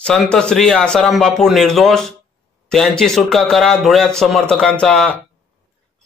संत श्री आसाराम बापू निर्दोष, त्यांची सुटका करा। धुळ्यात समर्थकांचा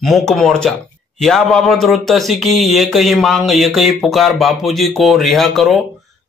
मूक मोर्चा। याबाबत वृत्त असी की एक ही मांग एक ही पुकार, बापूजी को रिहा करो,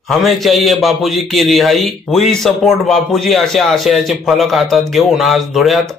हमें चाहिए बापूजी की रिहाई, वी सपोर्ट बापूजी अशा आशयाचे फलक हातात घेऊन आज धुळ्यात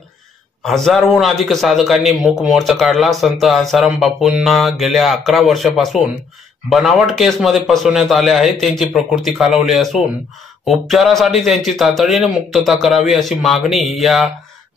हजारहून अधिक साधकांनी मूक मोर्चा काढला। संत आसाराम बापूंना गेल्या 11 वर्षापासून बनावट केसमध्ये फसवण्यात आले आहे। त्यांची प्रकृती खालावली असून उपचारासाठी त्यांची तातडीने मुक्तता करावी अशी मागणी या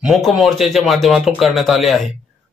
मूक मोर्चाच्या माध्यमातून करण्यात आली आहे।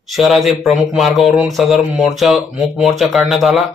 शहरातील प्रमुख मार्गावरून सदर मूक मोर्चा काढण्यात आला।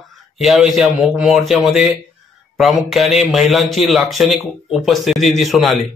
यावेळी या मूक मोर्चामध्ये प्रामुख्याने महिलांची लाक्षणिक उपस्थिती दिसून आली।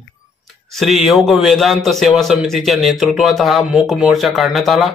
श्री योग वेदांत सेवा समितीच्या नेतृत्वात हा मूक मोर्चा काढण्यात आला।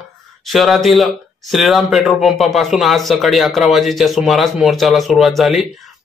शहरातील श्रीराम पेट्रोल पंपापासून आज सकाळी 11 वाजेच्या सुमारास मोर्चाला सुरुवात झाली।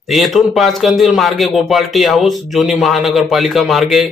येथून पाचकंदील मार्गे गोपाल टी हाऊस, जुनी महानगरपालिका मार्गे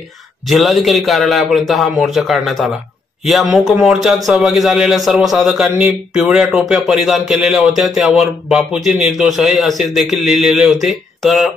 जिल्हाधिकारी कार्यालयापर्यंत हा मोर्चा काढण्यात आला। या मूक मोर्चात सहभागी झालेल्या सर्व साधकांनी पिवळ्या टोप्या परिधान केलेल्या होत्या, त्यावर बापूजी निर्दोष आहे असे देखील लिहिलेले होते। तर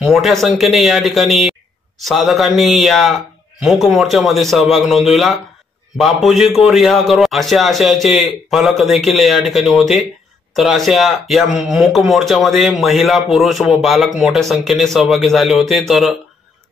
मोठ्या संख्येने या ठिकाणी साधकांनी या मूक मोर्चामध्ये सहभाग नोंदविला। बापूजी को रिहा करो अशा आशयाचे फलक देखील या ठिकाणी होते। तर अशा या मूक मोर्चामध्ये महिला, पुरुष व बालक मोठ्या संख्येने सहभागी झाले होते। तर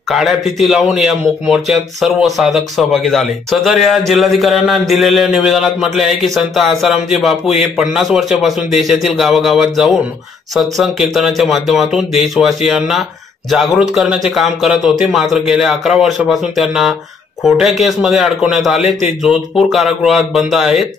काड्या फिती लावून या मूक मोर्चात सर्व साधक सहभागी झाले। सदर या जिल्हाधिकाऱ्यांना दिलेल्या निवेदनात म्हटले आहे की संत आसारामजी बापू हे 50 वर्षापासून देशातील गावागावात जाऊन सत्संग कीर्तनाच्या माध्यमातून देशवासियांना जागृत करण्याचे काम करत होते। मात्र गेल्या 11 वर्षापासून त्यांना खोट्या केसमध्ये अडकवण्यात आले। ते जोधपूर कारागृहात बंद आहेत।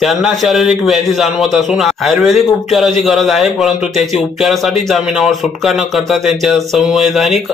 त्यांना शारीरिक व्याधी जाणवत असून आयुर्वेदिक उपचाराची गरज आहे, परंतु त्याची उपचारासाठी जामिनावर सुटका न करता त्यांच्या संवैधानिक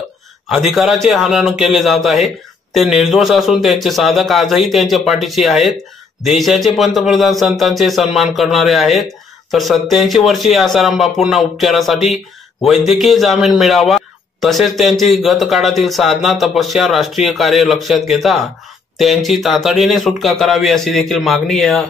अधिकाराचे हनन केले जात आहे। ते निर्दोष असून त्यांचे साधक आजही त्यांच्या पाठीशी आहेत। देशाचे पंतप्रधान संतांचे सन्मान करणारे आहेत। तर 87 वर्षीय आसाराम बापूंना उपचारासाठी वैद्यकीय जामीन मिळावा, तसेच त्यांची गतकाळातील साधना, तपस्या, राष्ट्रीय कार्य लक्षात घेता त्यांची तातडीने सुटका करावी अशी देखील मागणी या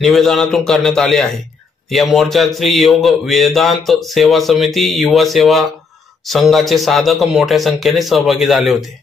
निवेदनातून करण्यात आली आहे। या मोर्चात श्री योग वेदांत सेवा समिती, युवा सेवा संघाचे साधक मोठ्या संख्येने सहभागी झाले होते।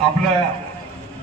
आपल्या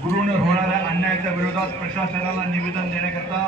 गुरुवर होणाऱ्या अन्यायाच्या विरोधात प्रशासनाला निवेदन देण्याकरता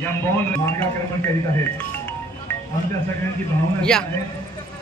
या मौन मार्गक्रमण करीत आहेत। आमच्या सगळ्यांची भावना आहे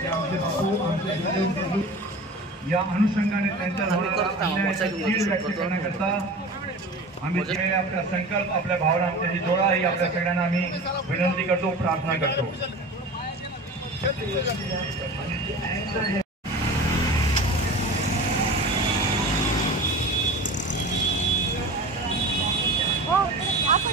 की आमचे बापू, आमचे गुरु या अनुषंगाने त्यांच्या होणाऱ्या अन्यायाचा तीव्र व्यक्त करण्याकरता आम्ही जे आपला संकल्प, आपल्या भावना आमच्याशी जोडा ही आपल्या सगळ्यांना आम्ही विनंती करतो, प्रार्थना करतो।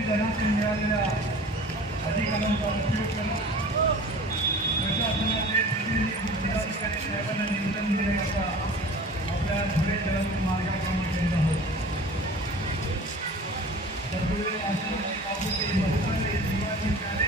संविधानातून मिळालेल्या अधिकारांचा उपयोग करून प्रशासनाचे जिल्हाधिकारी साहेबांना निवेदन देण्याकरता आपल्या धुळे जलद मार्गाक्रमण करीत आहोत। धुळे आश्रमाची बापूची भक्तांनी जीवाची कार्य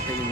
आपका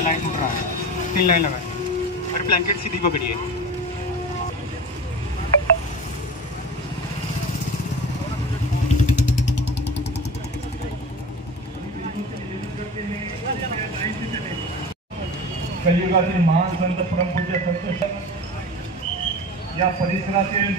लाइन टूट रहा है, 3 लाइन लगा और ब्लैंकेट सीधी पकड़िए। कलियुगातील महान संत परमपूज्य संत या परिसरातील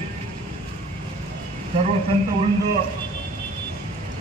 सर्व संत वृंद,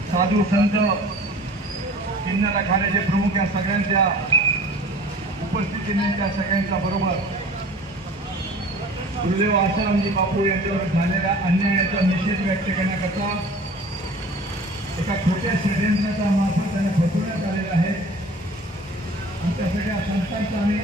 साधू संत, किन्नरखान्याचे प्रमुख या सगळ्यांच्या उपस्थितीने त्या सगळ्यांच्या बरोबर गुरुदेव आसारामजी बापू यांच्यावर झालेल्या अन्यायाचा निषेध व्यक्त करण्याकरता एका छोट्या षडयंत्राच्या मार्फत त्यांना फसवण्यात आलेलं आहे। आमच्या सगळ्या संस्थांचा आणि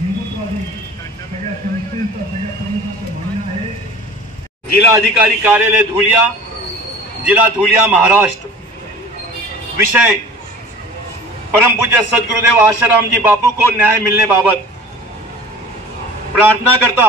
हिंदुत्ववादी सगळ्या संस्थांचा, सगळ्या प्रमुखांचं म्हणणं आहे। जिला अधिकारी कार्यालय धुलिया, जिला धुलिया, महाराष्ट्र। विषय परम पूज्य सदगुरुदेव आशाराम जी बापू को न्याय मिलने बाबत प्रार्थना करता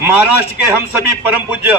महाराष्ट्र के हम सभी परम पूज्य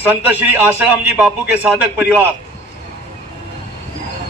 संत श्री आशाराम जी बापू के साधक परिवार,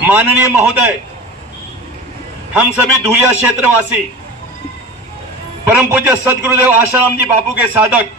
माननीय महोदय, हम सभी धुलिया क्षेत्रवासी परम पूज्य सदगुरुदेव आशाराम जी बापू के साधक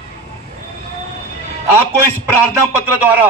आपको इस प्रार्थना पत्र द्वारा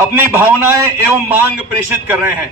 अपनी भावनाएं एवं मांग प्रेषित कर रहे हैं।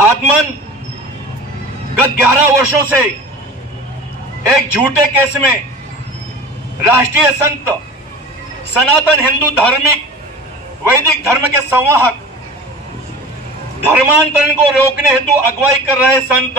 आत्मन गत 11 वर्षों से एक झूठे केस में राष्ट्रीय संत, सनातन हिंदू धार्मिक वैदिक धर्म के संवाहक, धर्मांतरण को रोकने हेतु अगुवाई कर रहे संत,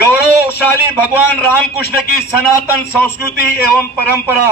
गौरवशाली भगवान रामकृष्ण की सनातन संस्कृति एवं परंपरा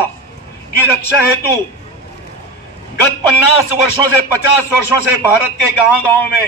की रक्षा हेतु गत 50 वर्षों से 50 वर्षों से भारत के गांव-गांव में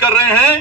कर रहे हैं।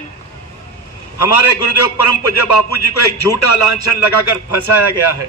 हमारे गुरुदेव परम पूज्य बापू जी को एक झूठा लांछन लगाकर फंसाया गया है,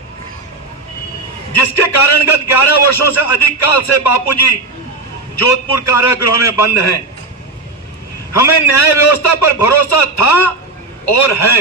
जिसके कारण गत 11 वर्षों से अधिक काल से बापू जी जोधपुर कारागृह में बंद हैं। हमें न्याय व्यवस्था पर भरोसा था और है,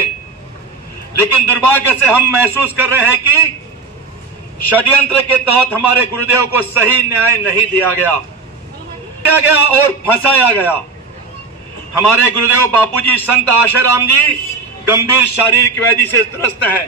लेकिन दुर्भाग्य से हम महसूस कर रहे हैं कि षड्यंत्र के तहत हमारे गुरुदेव को सही न्याय नहीं दिया गया और फंसाया गया। हमारे गुरुदेव बापूजी संत आशाराम जी गंभीर शारीरिक व्याधि से त्रस्त हैं।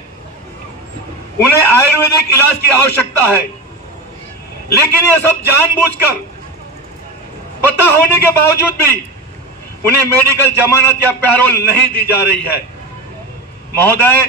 उन्हें आयुर्वेदिक इलाज की आवश्यकता है, लेकिन यह सब जानबूझकर पता होने के बावजूद भी उन्हें मेडिकल जमानत या पैरोल नहीं दी जा रही है। महोदय,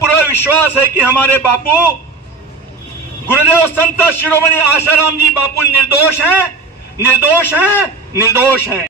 पूरा विश्वास है कि हमारे बापू गुरुदेव संत शिरोमणि आशाराम जी बापू निर्दोष हैं, निर्दोष हैं, निर्दोष हैं।